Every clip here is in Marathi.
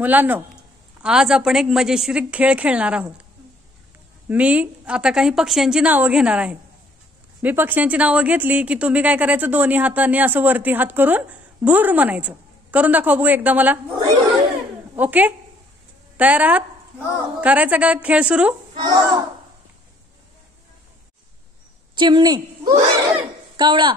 मुलांनो, आज आपण एक मजेशीर खेळ खेळणार आहोत। मी आता काही पक्ष्यांची नावं घेणार आहे। मी पक्ष्यांची नावं घेतली की तुम्ही काय करायचं, दोन्ही हातांनी असं वरती हात करून भुर म्हणायचं। करून दाखवा बघू एकदा मला। ओके, तयार आहात? करायचा का खेळ सुरू? चिमणी, कावळा,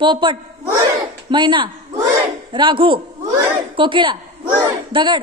पोपट, मैना, राघू, कोकिळा, दगड,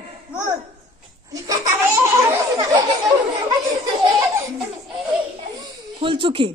फुलचुकी,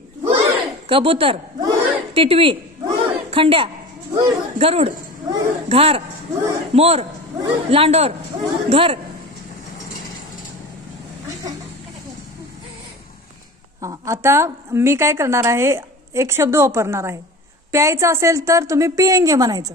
कबूतर, टिटवी, खंड्या, गरुड, घार, मोर, लांडोर, घर। आता मी काय करणार आहे, एक शब्द वापरणार आहे। प्यायचं असेल तर तुम्ही पिएंगे म्हणायचं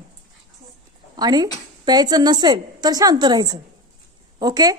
आणि प्यायचं नसेल तर शांत राहायचं। Okay,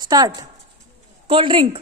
start. Cold drink,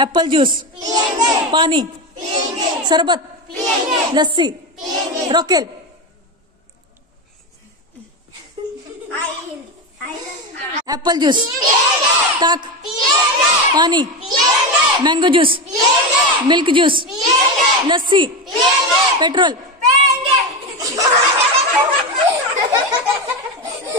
apple juice, पानी, सरबत, लस्सी, रॉकेल, ऍपल ज्यूस, ताक, पानी, mango juice, milk juice, lassi, petrol.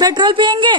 Petrol पिएंगे।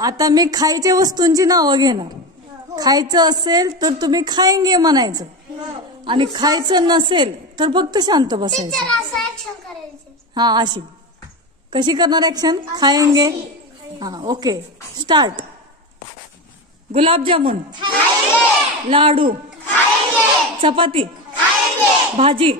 आता मी खायच्या वस्तूंची नावं घेणार। खायचं असेल तर तुम्ही खाएंगे म्हणायचं आणि खायचं नसेल तर फक्त शांत बसायचं। हा, अशी कशी करणार ऍक्शन? खाएंगे। हा, ओके, स्टार्ट। गुलाबजामुन, लाडू, चपाती, भाजी,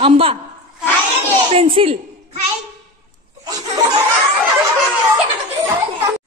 आंबा, पेन्सिल,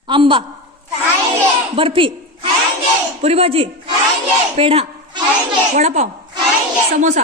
आंबा, बर्फी, पुरी भाजी, पेढा, वडापाव, समोसा,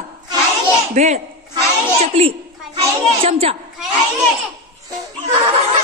भेळ, चकली, चमचा।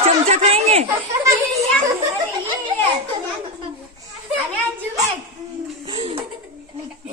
चमचा खाएंगे।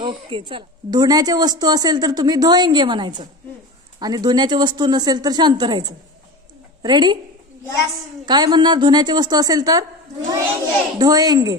ओके, चला। धुण्याच्या वस्तू असेल तर तुम्ही धोएंगे म्हणायचं आणि धुण्याच्या वस्तू नसेल तर शांत राहायचं। रेडी? काय म्हणणार धुण्याच्या वस्तू असेल तर? धोएंगे।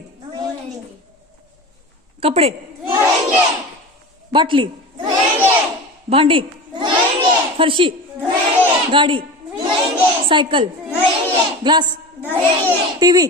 कपडे, बाटली, भांडी, फरशी, गाडी, सायकल, ग्लास, टीव्ही,